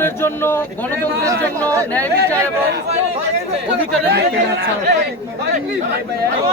নির্বাচনের জন্য, গণতন্ত্রের জন্য, ন্যায় বিচার এবং অধিকারের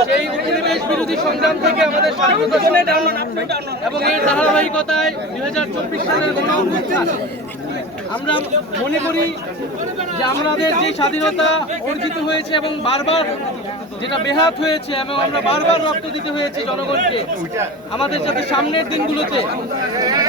সেই উপনিবেশ বিরোধী সংগ্রাম থেকে আমাদের স্বাধীনতা সংগ্রাম এবং এর ধারাবাহিকতায় 2024 সালের গণঅভ্যুত্থান। আমরা মনে করি যে আমাদের যে স্বাধীনতা অর্জিত হয়েছে এবং বারবার যেটা বেহাত হয়েছে এবং আমরা বারবার রক্ত দিতে হয়েছে জনগণকে, আমাদের যাতে সামনের দিনগুলোতে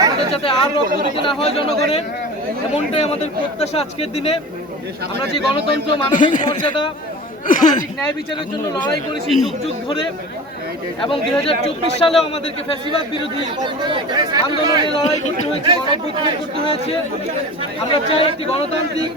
আমাদের যাতে আর রক্ত দিতে না হয় জনগণের, এমনটাই আমাদের প্রত্যাশা। আজকের দিনে আমরা যে গণতন্ত্র, মানবিক মর্যাদা, সামাজিক ন্যায় বিচারের জন্য লড়াই করেছি যুগ যুগ ধরে এবং 2024 সালেও আমাদেরকে ফ্যাসিবাদ বিরোধী আন্দোলনে লড়াই করতে হয়েছে, গণঅভ্যুত্থান করতে হয়েছে। আমরা চাই একটি গণতান্ত্রিক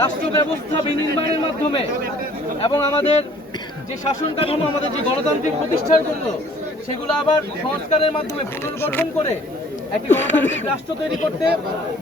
রাষ্ট্র ব্যবস্থা বিনির্মাণের মাধ্যমে এবং আমাদের যে শাসন কাঠামো, আমাদের যে গণতান্ত্রিক প্রতিষ্ঠার জন্য সেগুলো আবার সংস্কারের মাধ্যমে পুনর্গঠন করে একটি গণতান্ত্রিক রাষ্ট্র তৈরি করতে,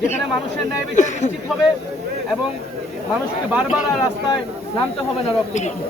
যেখানে মানুষের ন্যায় বিচার নিশ্চিত হবে এবং মানুষকে বারবার আর রাস্তায় নামতে হবে না রক্ত দিতে।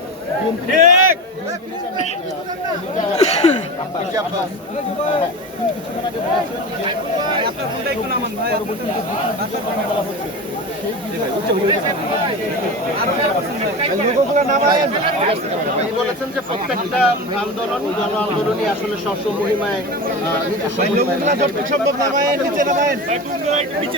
বলেছেন যে প্রত্যেকটা আন্দোলন গণ আন্দোলনই আসলে স্ব মহিমায়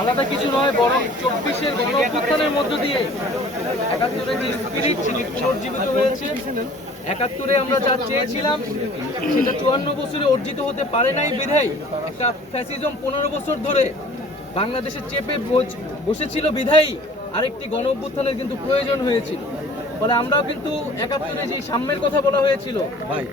আলাদা কিছু নয়, বরং 24-এর গণঅভ্যুত্থানের মধ্য দিয়ে 71-এর স্পিরিট পুনর্জীবিত হয়েছে। 71-এ আমরা যা চেয়েছিলাম সেটা 54 বছরে অর্জিত হতে পারে নাই বিধায় একটা ফ্যাসিজম 15 বছর ধরে বাংলাদেশে চেপে বসেছিল বিধায়ী আরেকটি গণঅভ্যুত্থানের কিন্তু প্রয়োজন হয়েছিল। ফলে আমরাও কিন্তু 71-এ যে সাম্যের কথা বলা হয়েছিল,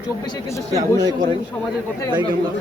24-এ কিন্তু সেই বৈষম্য সমাজের কথাই আমরা বলছি।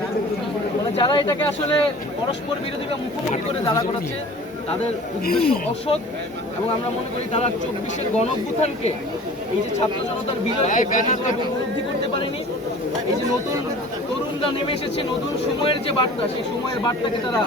মানে যারা এটাকে আসলে পরস্পর বিরোধী বা মুখোমুখি করে দাঁড়া করাচ্ছে, তাদের উদ্দেশ্য অসৎ এবং আমরা মনে করি তারা 24-এর গণঅভ্যুত্থানকে, এই যে ছাত্র জনতার বিজয়কে উপলব্ধি করতে পারেনি। এই যে নতুন তরুণরা নেমে এসেছে, নতুন সময়ের যে বার্তা, সেই সময়ের বার্তাকে তারা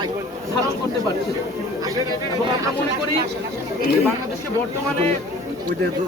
ধারণ করতে পারছে। এবং আমরা মনে করি যে বাংলাদেশে বর্তমানে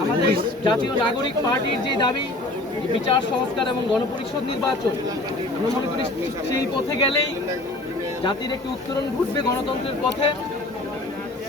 আমাদের জাতীয় নাগরিক পার্টির যে দাবি, বিচার সংস্কার এবং গণপরিষদ নির্বাচন, আমরা মনে করি সেই পথে গেলেই জাতির একটি উত্তরণ ঘটবে গণতন্ত্রের পথে।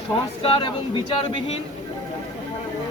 সংস্কার এবং বিচারবিহীন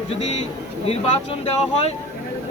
যদি নির্বাচন দেওয়া হয়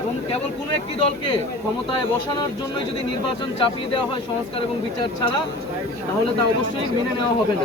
এবং কেবল কোনো একটি দলকে ক্ষমতায় বসানোর জন্যই যদি নির্বাচন চাপিয়ে দেওয়া হয় সংস্কার এবং বিচার ছাড়া, তাহলে তা অবশ্যই মেনে নেওয়া হবে না।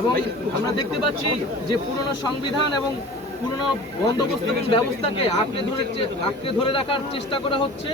এবং আমরা দেখতে পাচ্ছি যে পুরনো সংবিধান এবং পুরনো বন্দোবস্ত এবং ব্যবস্থাকে আঁকড়ে ধরে রাখার চেষ্টা করা হচ্ছে।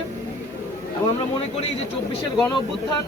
এবং আমরা মনে করি যে 24-এর গণঅভ্যুত্থান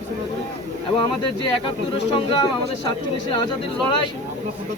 এবং আমাদের যে 71-এর সংগ্রাম, আমাদের 47-এর আজাদির লড়াই,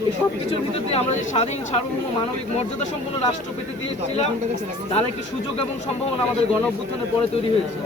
এই সব কিছুর ভিতর দিয়ে আমরা যে স্বাধীন, সার্বভৌম, মানবিক মর্যাদা সম্পন্ন রাষ্ট্র পেতে দিয়েছিলাম, তার একটি সুযোগ এবং সম্ভাবনা আমাদের গণঅভ্যুত্থানের পরে তৈরি হয়েছে।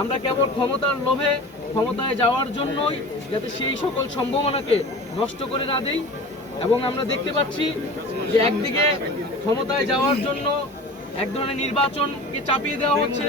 আমরা কেবল ক্ষমতার লোভে ক্ষমতায় যাওয়ার জন্যই যাতে সেই সকল সম্ভাবনাকে নষ্ট করে না দেই। এবং আমরা দেখতে পাচ্ছি যে একদিকে ক্ষমতায় যাওয়ার জন্য এক ধরনের নির্বাচনকে চাপিয়ে দেওয়া হচ্ছে,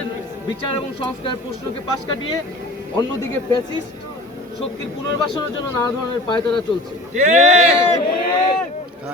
বিচার এবং সংস্কার প্রশ্নকে পাশ কাটিয়ে, অন্যদিকে ফ্যাসিস্ট শক্তির পুনর্বাসনের জন্য নানা ধরনের পায়তারা চলছে।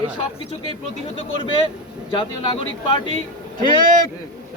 এই সব কিছুকেই প্রতিহত করবে জাতীয় নাগরিক পার্টি।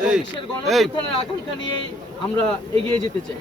দেশের গণঅভ্যুত্থানের আকাঙ্ক্ষা নিয়েই আমরা এগিয়ে যেতে চাই।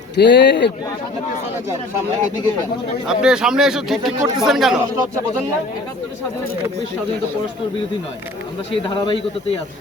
আপনি সামনে এসে ঠিক করতেছেন কেন? 71-এর স্বাধীনতা, 24 স্বাধীনতা পরস্পর বিরোধী নয়, আমরা সেই ধারাবাহিকতাতেই আছি।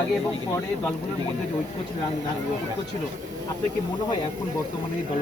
আগে এবং পরে দলগুলোর মধ্যে যে ঐক্য ছিল, আপনার কি মনে হয় এখন বর্তমানে এই দল